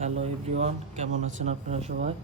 Hello everyone, কেমন আছেন আপনারা সবাই?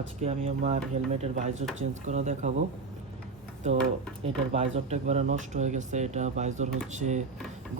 আজকে আমি আমার হেলমেটের ভাইজর চেঞ্জ করা দেখাবো। তো এটার ভাইজরটা একবারে নষ্ট হয়ে গেছে। এটা ভাইজর হচ্ছে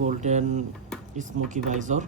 গোল্ডেন স্মোকি ভাইজর।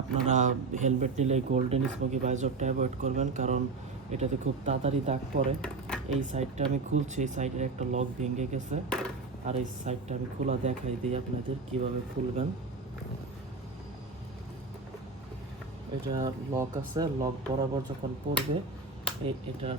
আপনারা হেলমেট নিলে গোল্ডেন স্মোকি ভাইজরটা অ্যাভয়েড করবেন, কারণ এটাতে খুব তাড়াতাড়ি দাগ পড়ে। এই সাইডটা আমি খুলছি, এই সাইডের একটা লক ভেঙে গেছে, আর এই সাইডটা আমি খোলা দেখাই দিই আপনাদের কীভাবে খুলবেন। এটা লক আছে, লক বরাবর যখন পড়বে এটা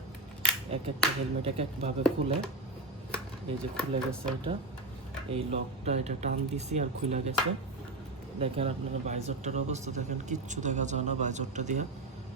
এক একটা হেলমেট এক একভাবে খুলে, এই যে খুলে গেছে এটা, এই লকটা এটা টান দিছি আর খুলে গেছে। দেখেন আপনারা ভাইজরটার অবস্থা দেখেন, কিচ্ছু দেখা যায় না ভাইজরটা দিয়ে,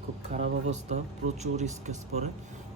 খুব খারাপ অবস্থা, প্রচুর স্কেচ পড়ে।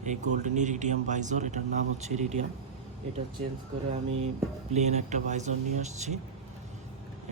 এই গোল্ডেন ইরিডিয়াম ভাইজর, এটার নাম হচ্ছে ইরিডিয়াম। এটা চেঞ্জ করে আমি প্লেন একটা ভাইজর নিয়ে আসছি,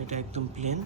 এটা একদম প্লেন।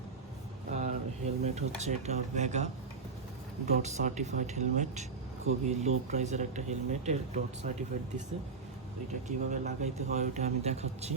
আর হেলমেট হচ্ছে এটা ভেগা ডট সার্টিফাইড হেলমেট, খুবই লো প্রাইসের একটা হেলমেট, এর ডট সার্টিফাইড দিছে। এটা কিভাবে লাগাইতে হয় ওইটা আমি দেখাচ্ছি।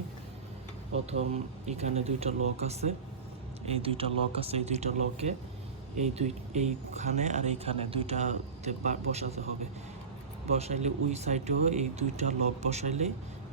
প্রথম এখানে দুইটা লক আছে, এই দুইটা লক আছে, এই দুইটা লকে এইখানে আর এইখানে দুইটাতে বসাতে হবে। বসাইলে ওই সাইডেও এই দুইটা লক বসাইলে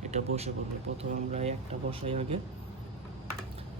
এটা বসে পড়বে। প্রথমে আমরা একটা বসাই, আগে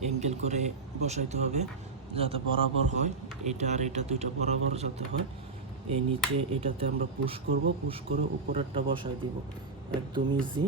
এঙ্গেল করে বসাইতে হবে যাতে বরাবর হয়, এটা আর এটা দুইটা বরাবর যাতে হয়। এই নিচে এটাতে আমরা পুশ করব, পুশ করে উপরেরটা বসাই দিব, একদম ইজি।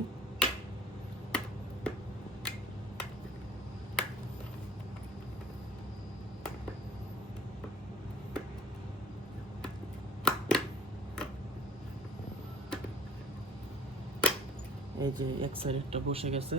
এই যে এক সাইডেরটা বসে গেছে।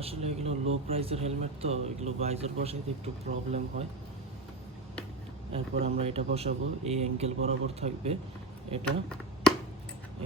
আসলে এগুলো লো প্রাইসের হেলমেট, তো এগুলো ভাইজার বসাইতে একটু প্রবলেম হয়। এরপর আমরা এটা বসাবো, এই অ্যাঙ্গেল বরাবর থাকবে এটা।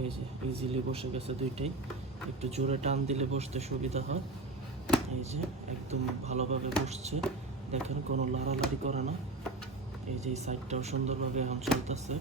এই যে ইজিলি বসে গেছে দুইটাই, একটু জোরে টান দিলে বসতে সুবিধা হয়। এই যে একদম ভালোভাবে বসছে, দেখেন কোনো লাড়ালাড়ি করে না। এই যে এই সাইডটাও সুন্দরভাবে এখন চলতেছে,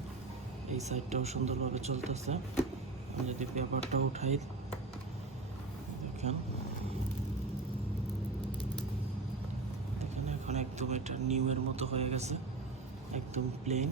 এই সাইডটাও সুন্দরভাবে চলতেছে। যদি পেপারটা উঠাই দেখেন, দেখেন এখন একদম এটা নিউয়ের মতো হয়ে গেছে, একদম প্লেন।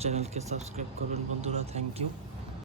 চ্যানেলকে সাবস্ক্রাইব করবেন বন্ধুরা, থ্যাংক ইউ।